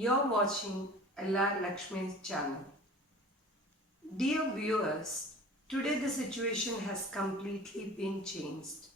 You're watching LR Lakshmi's channel. Dear viewers, today the situation has completely been changed.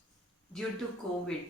Due to COVID,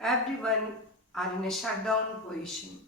everyone are in a shutdown position.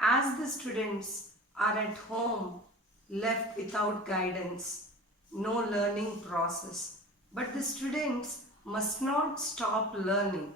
As the students are at home, left without guidance, no learning process. But the students must not stop learning,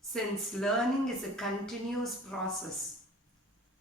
since learning is a continuous process.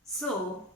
So,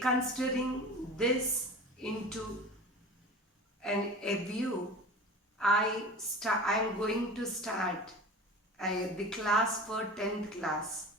considering this into a view, I am going to start the class for 10th class.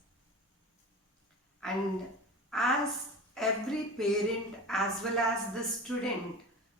And as every parent as well as the student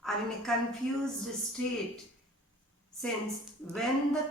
are in a confused state, since when the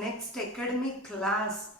next academic class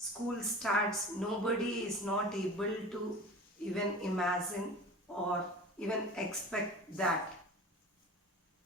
school starts, nobody is not able to even imagine or even expect that.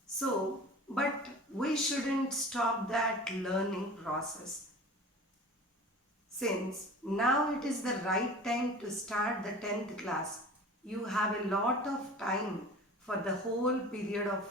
So, but we shouldn't stop that learning process, since now it is the right time to start the 10th class. You have a lot of time for the whole period of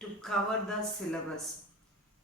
to cover the syllabus.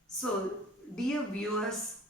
So, dear viewers,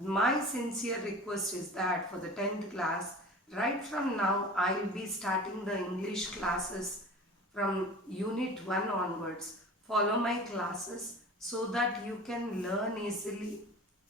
my sincere request is that for the 10th class, right from now, I will be starting the English classes from Unit 1 onwards. Follow my classes so that you can learn easily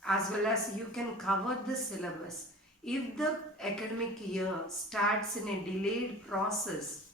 as well as you can cover the syllabus. If the academic year starts in a delayed process,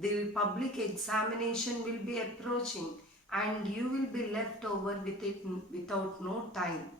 the public examination will be approaching and you will be left over with it without no time.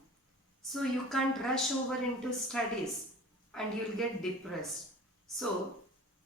So you can't rush over into studies and you'll get depressed. So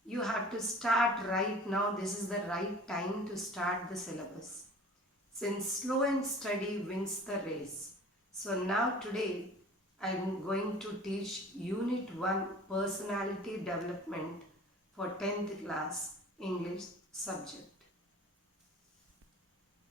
you have to start right now. This is the right time to start the syllabus, since slow and steady wins the race. So now today I am going to teach Unit 1 Personality Development for 10th class English subject.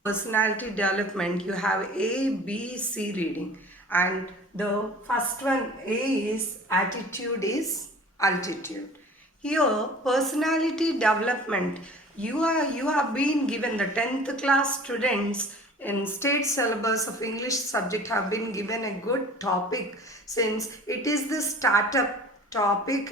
Personality development, you have A, B, C reading, and the first one, A, is attitude is altitude. Here personality development, you have been given the 10th class students in state syllabus of English subject have been given a good topic, since it is the startup topic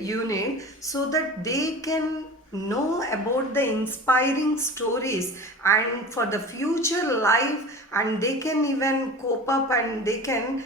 unit, so that they can know about the inspiring stories and for the future life, and they can even cope up and they can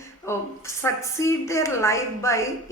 succeed their life by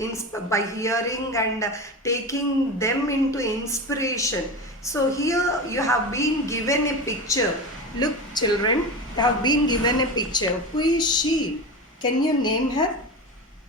hearing and taking them into inspiration. So here you have been given a picture. Look children, you have been given a picture. Who is she? Can you name her?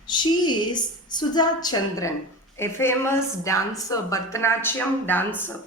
She is Sudha Chandran, a famous dancer, Bharatanatyam dancer,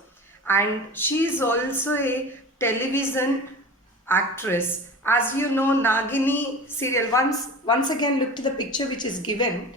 and she is also a television actress. As you know, Nagini serial. Once again, look to the picture which is given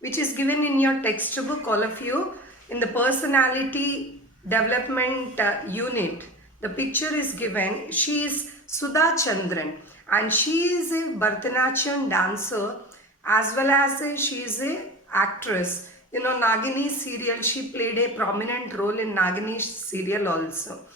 in your textbook, all of you, in the personality development unit. The picture is given. She is Sudha Chandran and she is a Bharatanatyam dancer as well as she is a actress. You know, Nagini serial, she played a prominent role in Nagini serial also.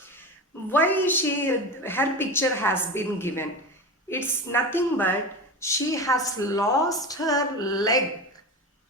Why her picture has been given? It's nothing but she has lost her leg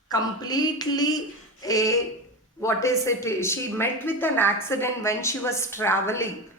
completely. She met with an accident when she was traveling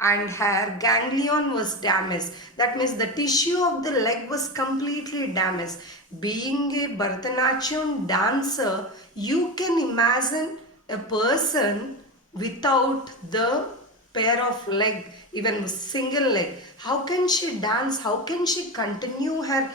and her ganglion was damaged. That means the tissue of the leg was completely damaged. Being a Bharatanatyam dancer, you can imagine a person without the pair of leg, even single leg. How can she dance? How can she continue her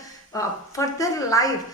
further life?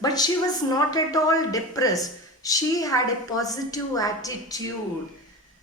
But she was not at all depressed. She had a positive attitude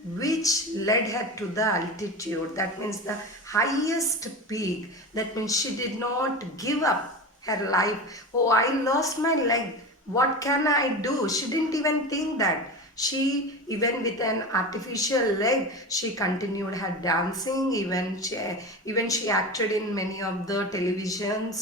which led her to the altitude. That means the highest peak. That means she did not give up her life. Oh, I lost my leg. What can I do? She didn't even think that. She, even with an artificial leg, she continued her dancing. Even she acted in many of the television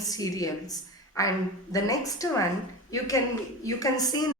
serials. And the next one, you can see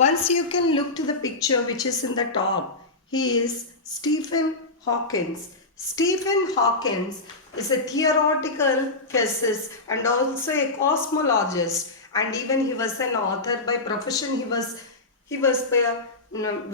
Once you can look to the picture which is in the top. He is Stephen Hawkins. Stephen Hawkins is a theoretical physicist and also a cosmologist, and even he was an author by profession. He was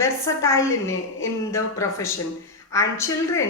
versatile in the profession. And children,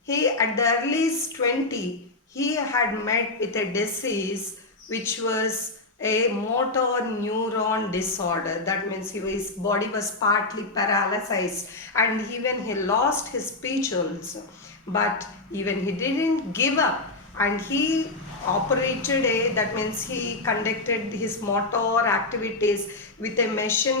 he at the earliest 20, he had met with a disease which was a motor neuron disorder. That means his body was partly paralyzed, and even he lost his speech also. But even he didn't give up, and he operated that means he conducted his motor activities with a machine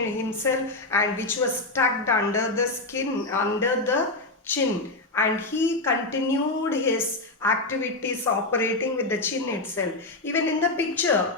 in himself, and which was tucked under the skin, under the chin, and he continued his activities operating with the chin itself. Even in the picture,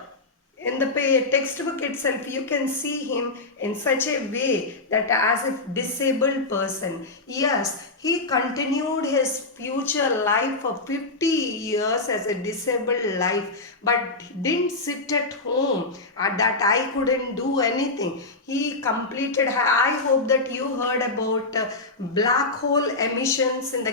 in the textbook itself, you can see him in such a way that as if disabled person. Yes, he continued his future life for 50 years as a disabled life, but didn't sit at home that I couldn't do anything. He completed, I hope that you heard about black hole emissions in the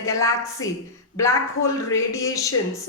galaxy. Black hole radiations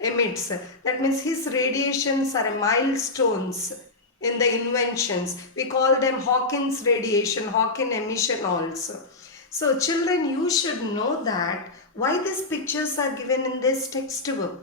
emits. That means his radiations are milestones in the inventions. We call them Hawkins radiation, Hawking emission also. So children, you should know that why these pictures are given in this textbook.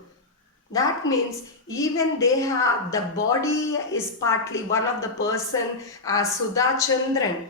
That means even they have, the body is partly one of the person, as Sudha Chandran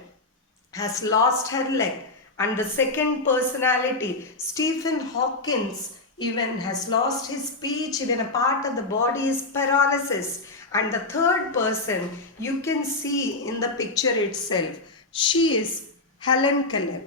has lost her leg, and the second personality, Stephen Hawkins, even has lost his speech, even a part of the body is paralysis. And the third person you can see in the picture itself, she is Helen Keller.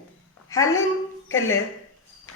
Helen Keller,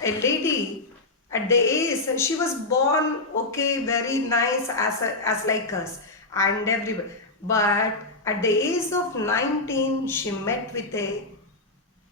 a lady at the age, she was born okay, very nice as like us and everybody, but at the age of 19 she met with a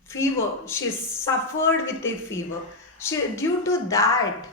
fever. She suffered with a fever. Due to that,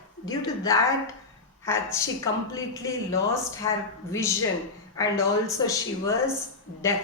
had she completely lost her vision, and also she was deaf.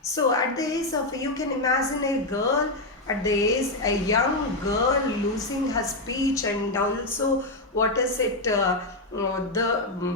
So at the age of, you can imagine a girl at the age, a young girl losing her speech, and also what is it, the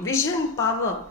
vision power.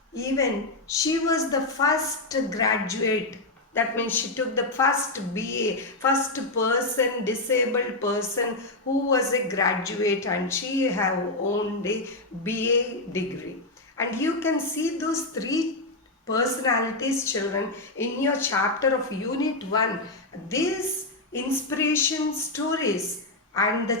Even she was the first graduate. That means she took the first BA, first person, disabled person who was a graduate, and she have owned a BA degree. And you can see those three personalities, children, in your chapter of Unit 1. These inspiration stories, and the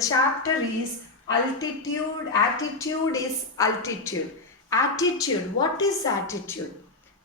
chapter is altitude. Attitude is altitude. Attitude, what is attitude?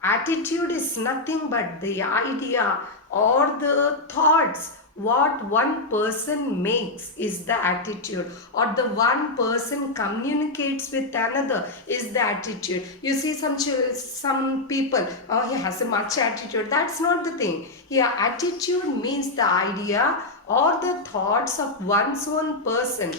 Attitude is nothing but the idea or the thoughts what one person makes is the attitude, or the one person communicates with another is the attitude. You see some people, oh, he has a much attitude. That's not the thing. Here attitude means the idea or the thoughts of one's own person.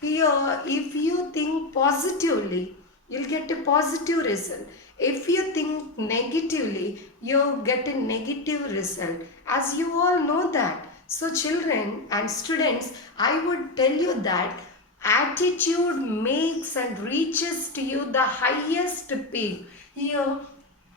Here, if you think positively, you'll get a positive result. If you think negatively, you get a negative result. As you all know that. So children and students, I would tell you that attitude makes and reaches to you the highest peak. Here,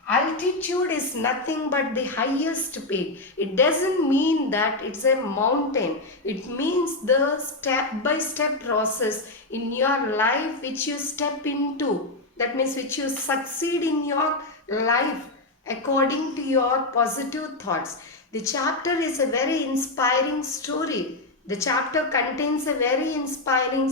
altitude is nothing but the highest peak. It doesn't mean that it's a mountain. It means the step-by-step process in your life which you step into. That means which you succeed in your life according to your positive thoughts. The chapter is a very inspiring story. The chapter contains a very inspiring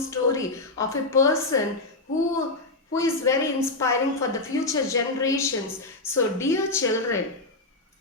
story of a person who is very inspiring for the future generations. So dear children,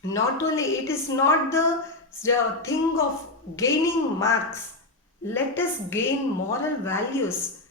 not only it is not the thing of gaining marks. Let us gain moral values.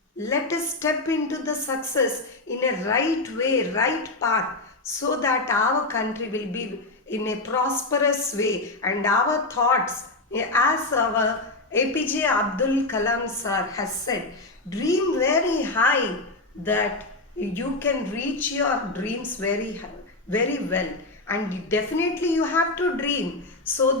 Let us step into the success in a right way, right path, so that our country will be in a prosperous way, and our thoughts, as our APJ Abdul Kalam sir has said, dream very high that you can reach your dreams very well. and definitely you have to dream so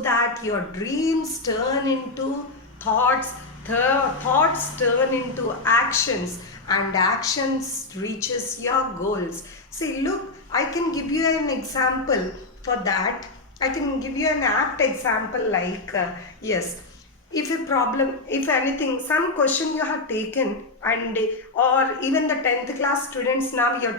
that your dreams turn into thoughts, thoughts turn into actions, and actions reaches your goals. See, look, I can give you an example for that. I can give you an apt example like, yes, if a problem, if anything, some question you have taken, and or even the 10th class students, now you're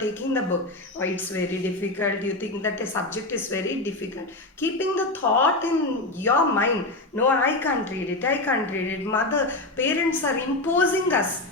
taking the book, oh, it's very difficult, you think that a subject is very difficult, keeping the thought in your mind, no, I can't read it, I can't read it, mother, parents are imposing us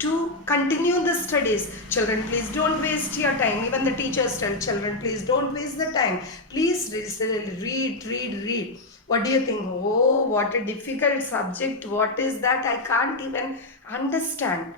to continue the studies. Children, please don't waste your time. Even the teachers tell children, please don't waste the time. Please read, read, read. What do you think? Oh, what a difficult subject. What is that? I can't even understand.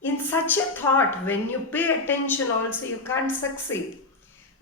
In such a thought, when you pay attention also, you can't succeed.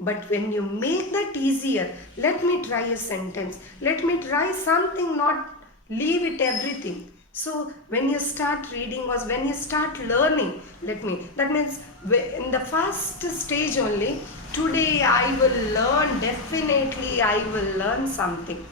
But when you make that easier, let me try a sentence. Let me try something, not leave it everything. So when you start reading or when you start learning, that means in the first stage only, today I will learn, definitely I will learn something.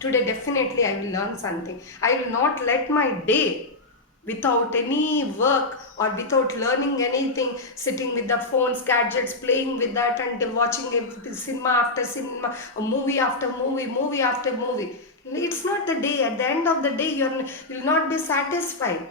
Today definitely I will learn something. I will not let my day without any work or without learning anything, sitting with the phones, gadgets, playing with that and watching cinema after cinema, movie after movie, movie after movie. It's not the day. At the end of the day, you'll not be satisfied.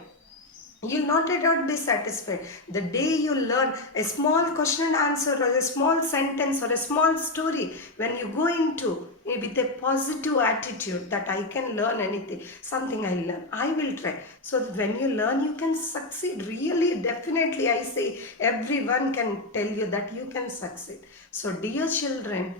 You'll not at all be satisfied. The day you learn a small question and answer or a small sentence or a small story, when you go into with a positive attitude that I can learn anything, something I learn, I will try. So when you learn, you can succeed. Really, definitely, I say everyone can tell you that you can succeed. So dear children,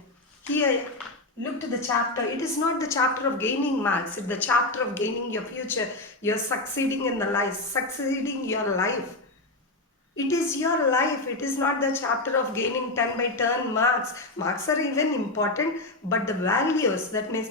here look to the chapter. It is not the chapter of gaining marks. It's the chapter of gaining your future. You're succeeding in the life, succeeding your life. It is your life. It is not the chapter of gaining 10 by 10 marks. Marks are even important, but the values, that means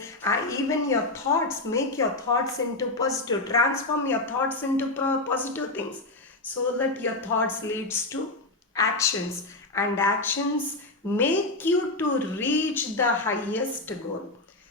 even your thoughts, make your thoughts into positive, transform your thoughts into positive things so that your thoughts leads to actions, and actions make you to reach the highest goal.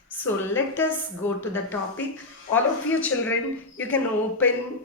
So let us go to the topic. All of you children, you can open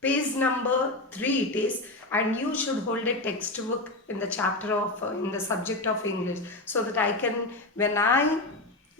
page number 3 it is, and you should hold a textbook in the chapter of in the subject of English, so that I can, when I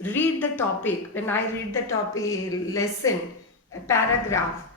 read the topic, lesson, a paragraph,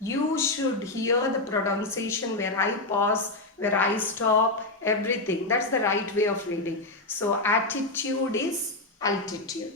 you should hear the pronunciation, where I pause, where I stop, everything. That's the right way of reading. So attitude is altitude.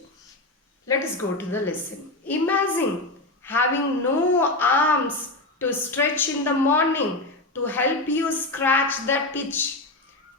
Let us go to the lesson. Imagine having no arms to stretch in the morning to help you scratch that itch,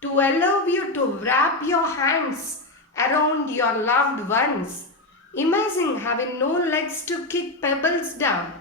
to allow you to wrap your hands around your loved ones. Imagine having no legs to kick pebbles down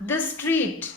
the street,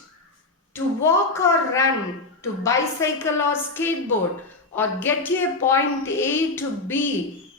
to walk or run, to bicycle or skateboard, or get you a point A to B.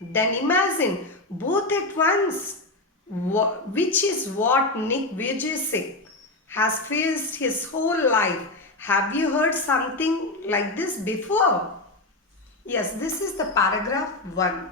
Then imagine both at once, which is what Nick Vujicic has faced his whole life. Have you heard something like this before? Yes, this is the paragraph 1.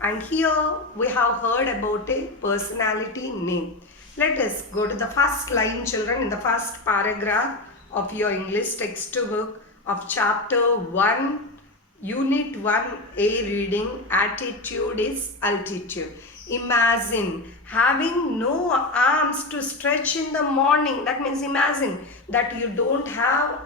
And here we have heard about a personality name. Let us go to the first line, children, in the first paragraph of your English textbook of chapter 1, unit 1A reading, attitude is altitude. Imagine having no arms to stretch in the morning. That means imagine that you don't have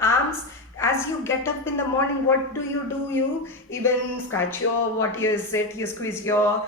arms. As you get up in the morning, what do? You even scratch your, what you said, you squeeze your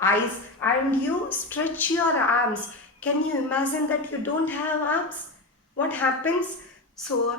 eyes and you stretch your arms. Can you imagine that you don't have arms? What happens? So,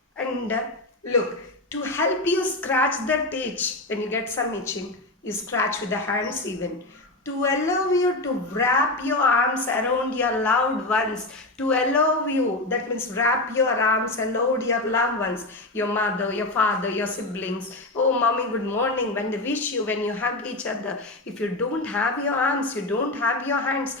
and look, to help you scratch that itch, when you get some itching, you scratch with the hands even. To allow you to wrap your arms around your loved ones, to allow you, that means wrap your arms around your loved ones, your mother, your father, your siblings. Oh, mommy, good morning, when they wish you, when you hug each other. If you don't have your arms, you don't have your hands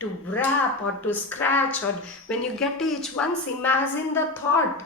to wrap or to scratch, or when you get itch, once imagine the thought.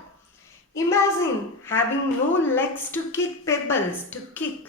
Imagine having no legs to kick pebbles, to kick.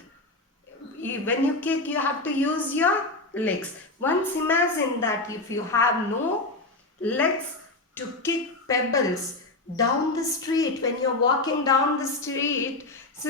when you kick, you have to use your legs. Once imagine that if you have no legs to kick pebbles down the street, when you're walking down the street, so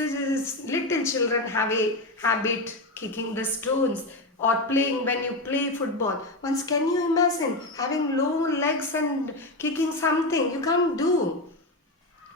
little children have a habit kicking the stones or playing when you play football. Once can you imagine having low legs and kicking something? You can't do.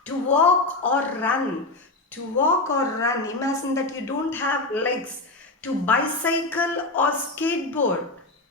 To walk or run, imagine that you don't have legs. To bicycle or skateboard,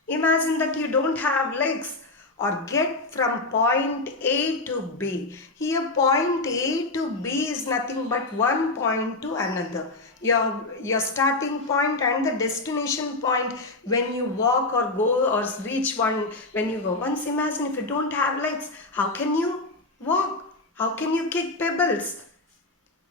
imagine that you don't have legs. Or get from point A to B. Here point A to B is nothing but one point to another. Your starting point and the destination point when you walk or go or reach one when you go. Once imagine if you don't have legs, how can you walk? How can you kick pebbles?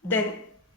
Then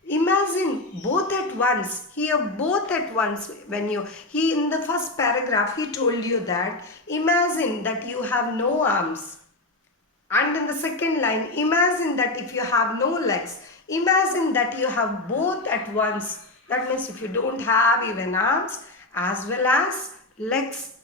imagine both at once. Here both at once. He in the first paragraph he told you that imagine that you have no arms. And in the second line, imagine that if you have no legs. Imagine that you have both at once. That means if you don't have even arms as well as legs.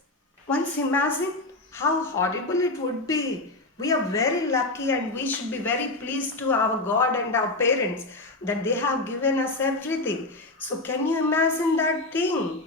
Once imagine how horrible it would be. We are very lucky and we should be very pleased to our God and our parents that they have given us everything. So can you imagine that thing?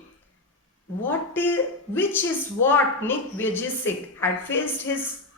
Which is what Nick Vujicic had faced his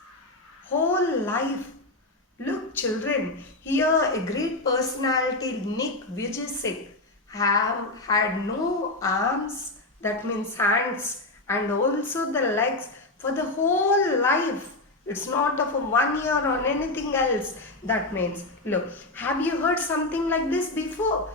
whole life. Look children, here a great personality, Nick Vujicic, have had no arms, that means hands, and also the legs for the whole life. It's not of a 1 year or anything else. That means, look, have you heard something like this before?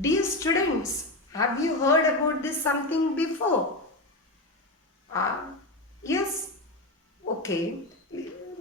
Dear students, have you heard about this something before? Yes? Okay.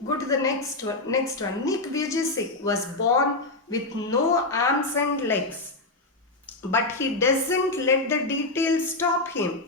Go to the next one. Nick Vujicic was born with no arms and legs. But he doesn't let the details stop him.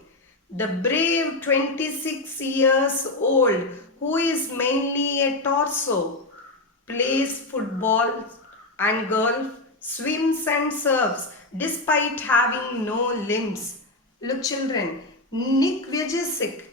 The brave 26 years old, who is mainly a torso, plays football and golf, swims and surfs despite having no limbs. Look children, Nick Vujicic,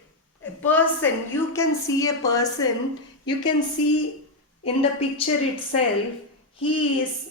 a person, you can see a person, you can see in the picture itself, he is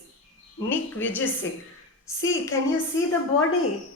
Nick Vujicic. See, can you see the body?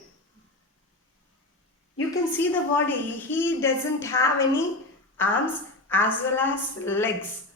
You can see the body. He doesn't have any arms as well as legs.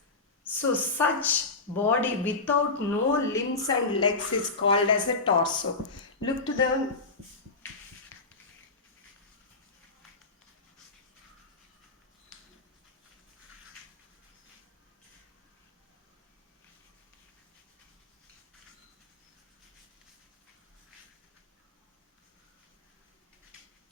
So such body without no limbs and legs is called as a torso. Look to the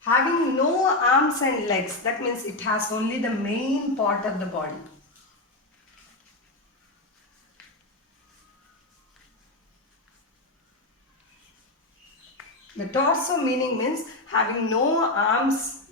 having no arms and legs, that means it has only the main part of the body. The torso meaning means having no arms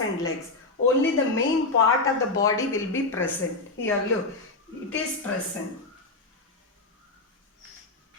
and legs. Only the main part of the body will be present. Here look, it is present.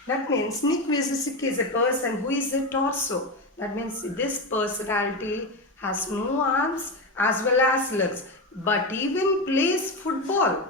That means Nick Vujicic is a person who is a torso. That means this personality has no arms as well as legs, but even plays football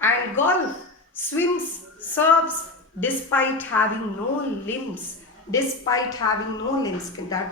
and golf, swims, surfs despite having no limbs. That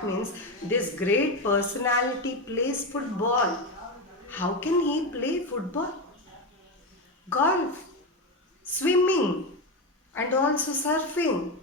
means this great personality plays football. How can he play football? Golf, swimming and also surfing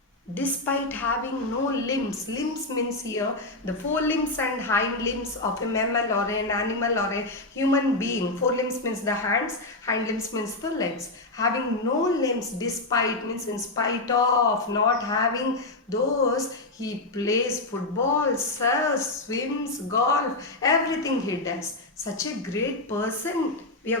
despite having no limbs. Limbs means here the forelimbs and hind limbs of a mammal or an animal or a human being. Forelimbs means the hands, hind limbs means the legs. Having no limbs despite means in spite of not having those, he plays football, surfs, swims, golf, everything he does. Such a great person. We are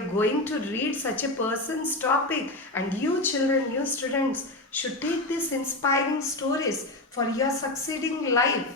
going to read such a person's topic, and you children, you students should take these inspiring stories for your succeeding life.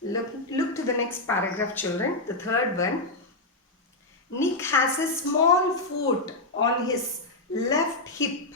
Look to the next paragraph children, the third one. Nick has a small foot on his left hip.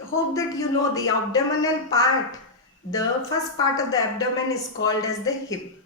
I hope that you know the abdominal part. The first part of the abdomen is called as the hip,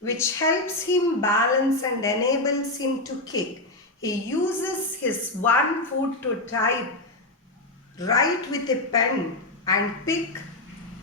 which helps him balance and enables him to kick. He uses his one foot to type, write with a pen and pick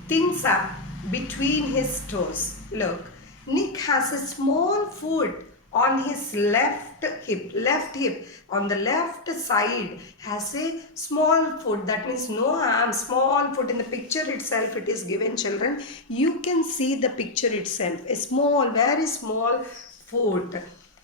things up between his toes. Look, Nick has a small foot on his left hip on the left side has a small foot, that means no arm, small foot. In the picture itself it is given, children. You can see the picture itself, a small, very small foot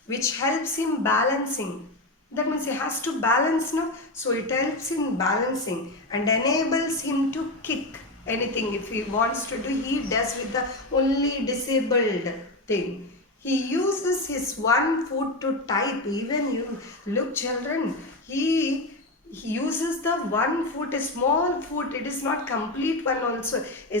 which helps him balancing. That means he has to balance, no? So it helps in balancing and enables him to kick anything. If he wants to do, he does with the only disabled thing. He uses his one foot to type. Even you look, children, he uses the one foot, a small foot. It is not complete one also. A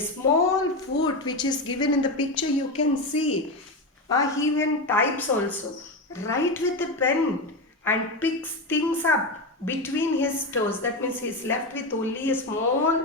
small foot which is given in the picture, you can see. He even types also. Write with a pen and picks things up between his toes. That means he is left with only a small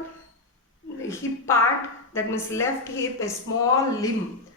hip part. That means left hip, a small limb.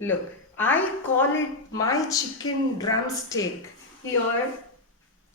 Look, I call it my chicken drumstick. Here,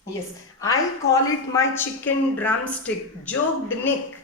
yes, I call it my chicken drumstick, joked Nick,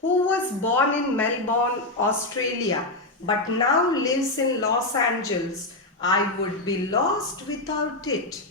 who was born in Melbourne, Australia, but now lives in Los Angeles. I would be lost without it.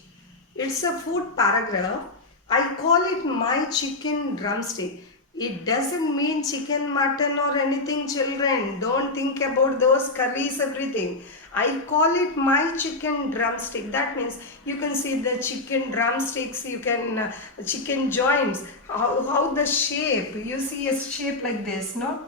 It's a food paragraph. I call it my chicken drumstick. It doesn't mean chicken, mutton or anything, children. Don't think about those curries, everything. I call it my chicken drumstick. That means you can see the chicken drumsticks, you can, chicken joints, how the shape, you see a shape like this, no?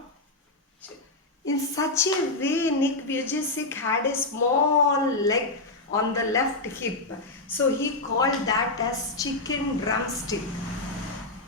In such a way, Nick Vujicic had a small leg on the left hip. So he called that as chicken drumstick.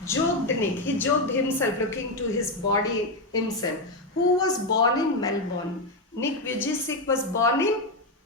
Joked Nick, he joked himself, looking to his body himself. Who was born in Melbourne? Nick Vujicic was born in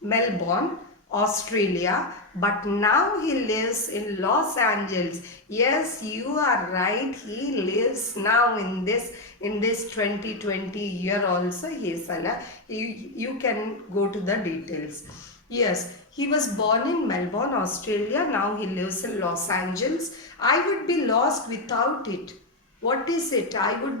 Melbourne, Australia, but now he lives in Los Angeles. Yes, you are right. He lives now in this 2020 year also. He is alive. You can go to the details. Yes, he was born in Melbourne, Australia. Now he lives in Los Angeles. I would be lost without it. What is it? I would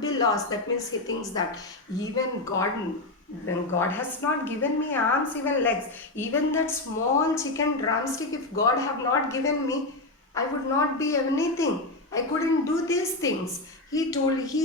be lost. That means he thinks that even God has not given me arms, even legs. Even that small chicken drumstick, if God have not given me, I would not be anything. I couldn't do these things. He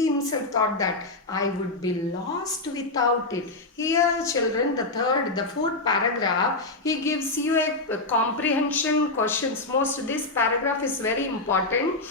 himself thought that I would be lost without it. Here, children, the fourth paragraph, he gives you a comprehension questions. This paragraph is very important.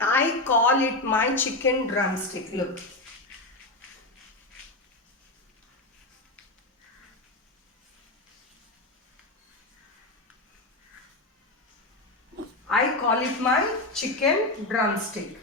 I call it my chicken drumstick. Look. I call it my chicken drumstick.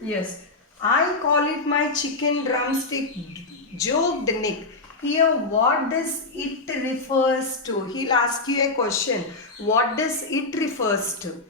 Yes, I call it my chicken drumstick, joked Nick. Here, what does it refers to? He'll ask you a question. What does it refers to?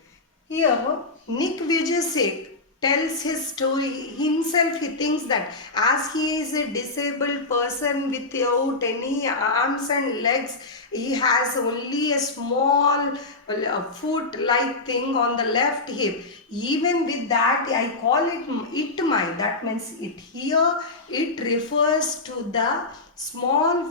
Here, Nick Vujicic tells his story himself. He thinks that as he is a disabled person without any arms and legs, he has only a small foot like thing on the left hip. Even with that, I call it my, that means it here, it refers to the small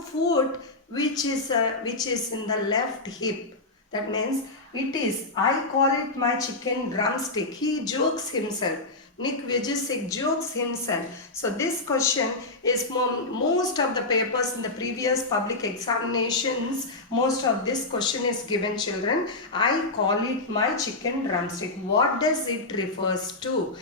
foot which is in the left hip. That means it is, I call it my chicken drumstick. He jokes himself. Nick Vujicic jokes himself. So this question is most of the papers in the previous public examinations, most of this question is given, children. I call it my chicken drumstick. What does it refers to?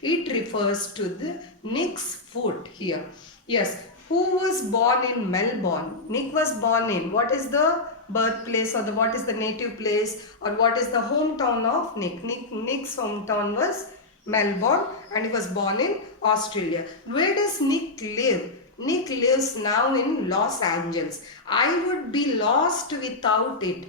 It refers to the Nick's foot here. Yes. Who was born in Melbourne? Nick was born in, what is the birthplace or what is the native place or what is the hometown of Nick? Nick's hometown was Melbourne and he was born in Australia. Where does Nick live? Nick lives now in Los Angeles. I would be lost without it.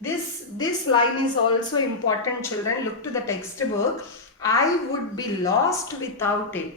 This line is also important, children. Look to the textbook. I would be lost without it.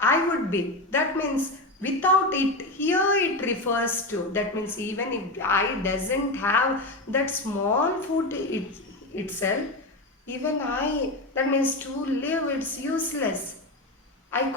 I would be. That means without it. Here it refers to. That means even if I doesn't have that small food itself, even I, that means to live, it's useless. I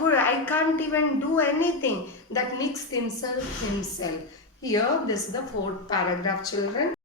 can't even do anything. That Nick himself. Here, this is the fourth paragraph, children.